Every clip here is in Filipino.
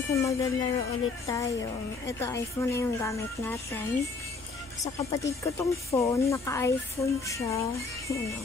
So maglalaro ulit tayo. Ito iPhone na yung gamit natin. Sa kapatid ko tong phone, naka-iPhone siya. Ano.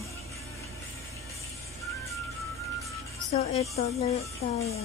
So ito, laro tayo.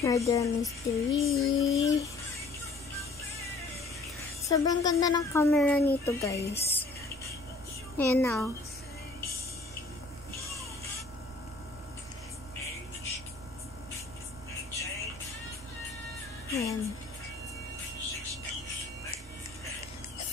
Murder Mystery. Sobrang ganda ng camera nito, guys. Ayan na. Ayan.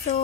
So,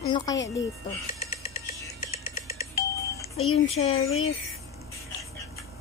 ano kaya dito? Ayun, sheriff.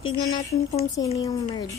Tignan natin kung sino yung murder.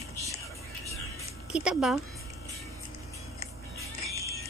Kita ba?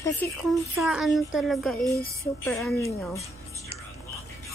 Kasi kung sa ano talaga is super ano nyo.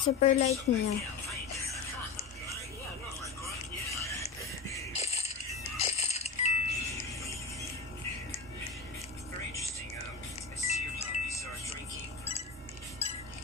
Super light niya.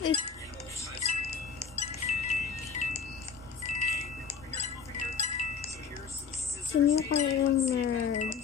Ay. Sino kaya yung nerd?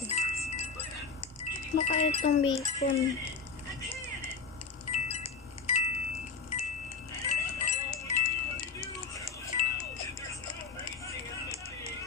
Baka itong bacon.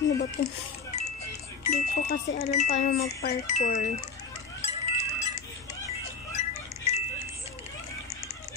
Ano ba ito? Hindi ko kasi alam paano mag-parkour.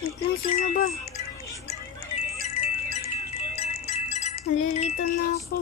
Ito, sino ba? Nalilito na ako.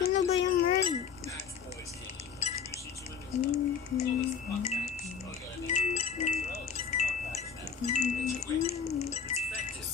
Sino ba yung nerd?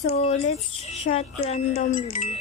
So, let's shot randomly.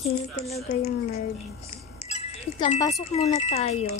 Sino talaga yung nerd? Wait lang, pasok muna tayo.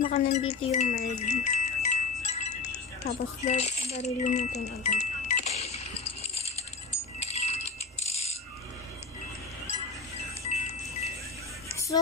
Baka nandito yung nerd. Tapos, barilin natin agad. So,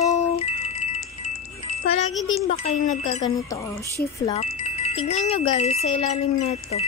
palagi din ba kayo nagkaganito? Oh, shift lock. Tignan nyo guys, sa ilalim nito.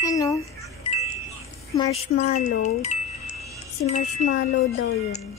Ano? Marshmallow. Si Marshmallow daw yun.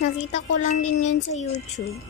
Nakita ko lang din yun sa YouTube.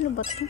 Ano ba ito?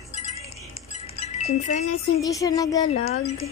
In fairness, hindi siya naglalag.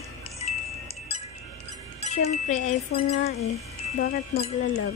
Siyempre, iPhone nga eh. Bakit maglalag?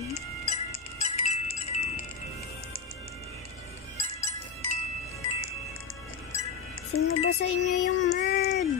Sino ba sa inyo yung nerd?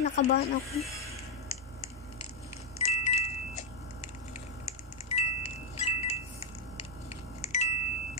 Nakabahan ako.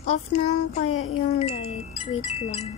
Off na lang kaya yung light. Wait lang.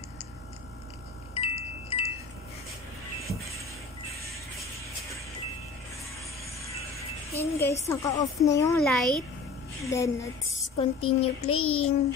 Ayan guys, naka-off na yung light. Then, let's continue playing.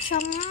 Siya nga.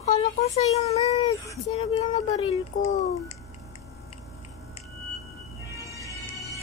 Kala ko sa yung nerd. Sino ba yung nabaril ko?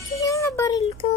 Sino yung nabaril ko?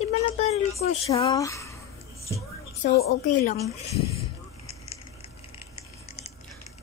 Diba nabaril ko siya? So, okay lang.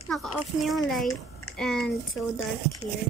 Naka-off na yung light and so dark here.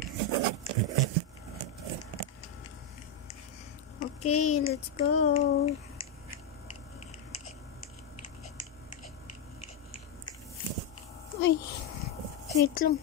Okay, let's go. Ay, wait lang.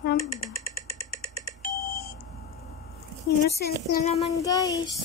Tama ba? Innocent na naman, guys.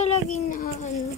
palaging na ano?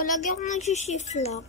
Palagi ako nag-shift lock.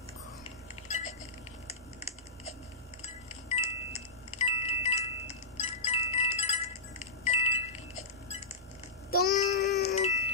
Itong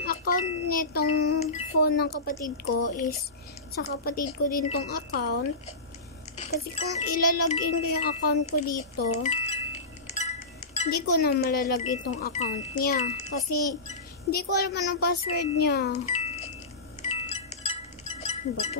account nitong phone ng kapatid ko is sa kapatid ko din tong account. Kasi kung ilalagin ko yung account ko dito, hindi ko na malalagay itong account niya. Kasi hindi ko alam anong password niya. Ano ba to?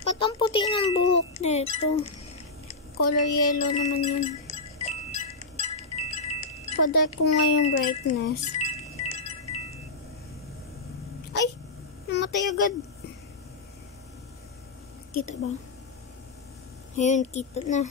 Ba't ang puti ng buhok nito? Color yellow naman yun. Padark ko nga yung brightness. Ay! Namatay agad. Kita ba? Ayun, kita na.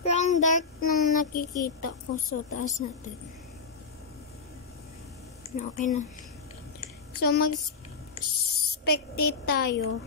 Pero ang dark nang nakikita ko. So, taas natin. Okay na. So, mag-spectate tayo.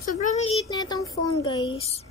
Sobrang liit na itong phone, guys.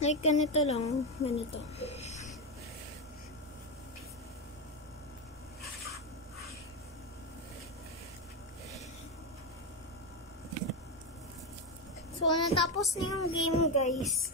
Like, ganito lang. Ganito. So, natapos na yung game, guys.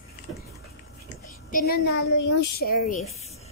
Tinanalo yung sheriff.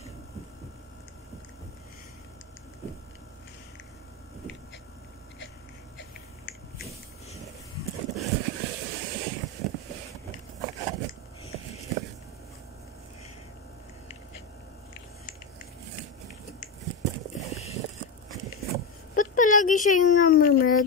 Ba't palagi siya yung number?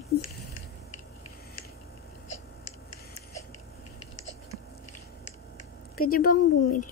Pwede bang bumili?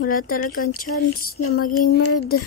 Wala talagang chance na maging merd.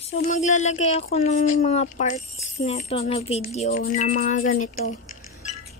So, maglalagay ako ng mga parts nito na video na mga ganito.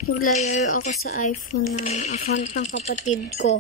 Maglalaro ako sa iPhone ng account ng kapatid ko.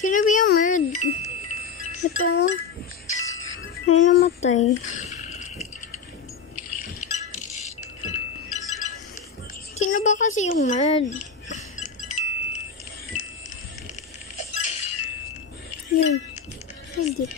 Sino ba yung merd? Ito. Ay, namatay. Sino ba kasi yung merd? Yun. Edit.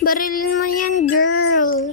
Barilin mo yan, girl.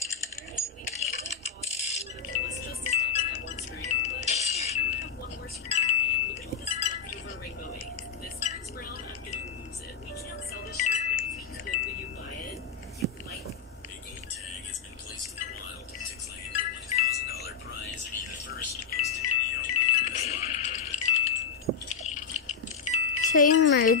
Siya yung merd.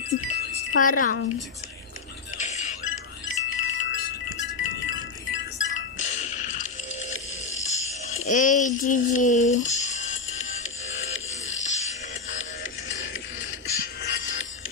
Parang. Hey, Gigi.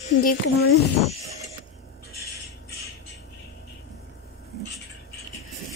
Hindi ko muna.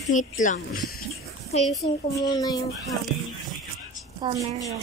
Wait lang. Ayusin ko muna yung camera.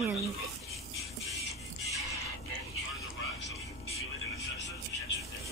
Yan.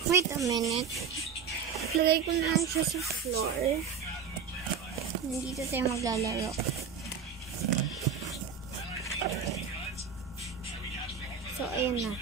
Wait a minute. Lagay ko na siya sa floor. Nandito tayo maglalaro. So, ayan na.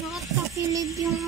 Nakatapilid yung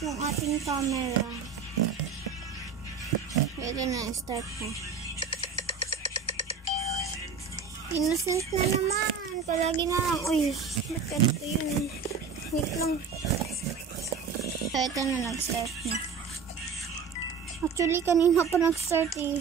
yung ating camera. Pwede na, start na. Innocent na naman. Palagi na lang. Uy, bakit ito yun? Wait lang. So, ito na, nag-start na. Actually, kanina pa nag-start eh.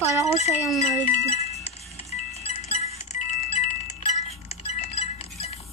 Kala ko siya yung merd.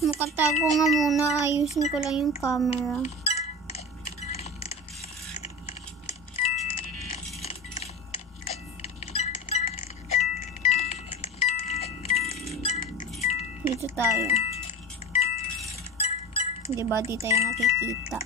Makatago nga muna. Ayusin ko lang yung camera. tayo. Diba, di tayo nakikita.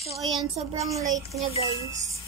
So, ayan, sobrang light niya, guys.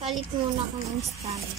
Palit muna ko ng stand.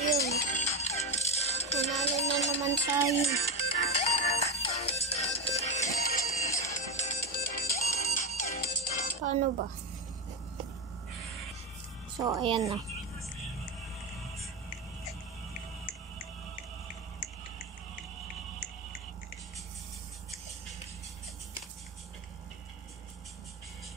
Ayun. Panalo na naman tayo. Paano ba? So, ayan na.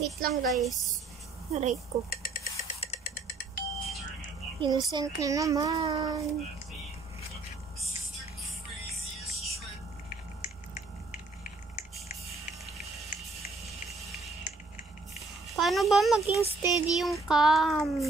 Wait lang, guys. Aray ko. Innocent na naman. Paano ba maging steady yung cam?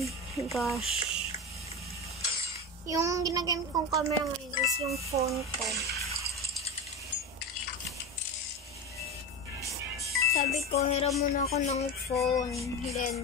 Gosh. Yung ginagamit kong camera ngayon is yung phone ko. Sabi ko, hiram muna ako ng phone. Then,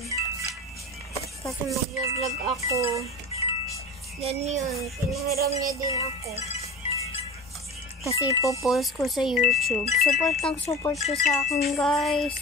kasi mag-vlog ako. Then yun, pinahiram niya din ako. Kasi ipopost ko sa YouTube. Support ko sa akin, guys.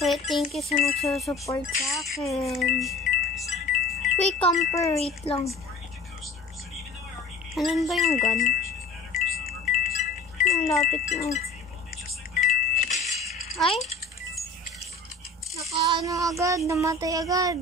Wait, thank you sa nagsusupport sa akin. Wait, camper, wait lang. Ano ba yung gun? Ang lapit nyo. Ay! Nakaano agad, namatay agad.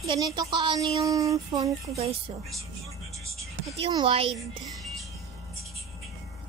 Ganito kaano yung phone ko, guys. Oh. Ito yung wide.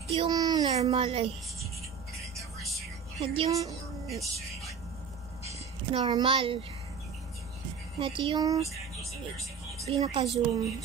Ito yung normal ay. Ito yung normal. Ito yung pinaka-zoom.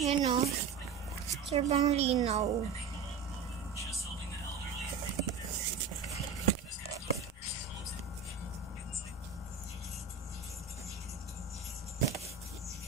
Yan o. Sobrang linaw.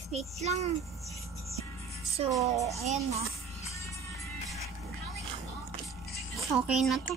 Wait lang. So, ayan na. Okay na to.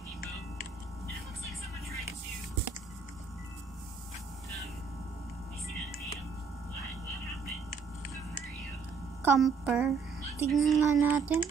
Camper. Tignan nga natin.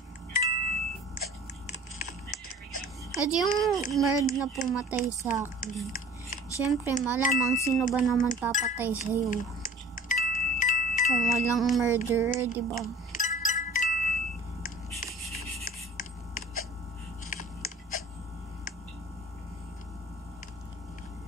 At yung bird na pumatay sa akin. Siyempre, malamang sino ba naman papatay sa'yo? Kung walang murderer, diba?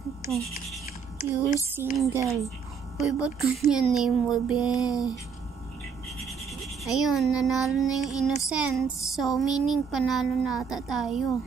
Ito. You single. Uy, ba't kanya name mo, be? Ayun, nanalo na yung innocence. So, meaning panalo na ata tayo.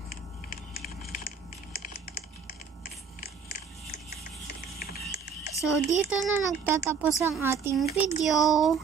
So, dito na nagtatapos ang ating video.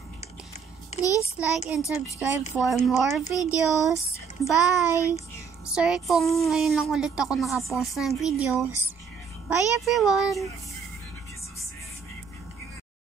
Please like and subscribe for more videos. Bye! Sorry kung ngayon lang ulit ako nakapost ng videos. Bye everyone!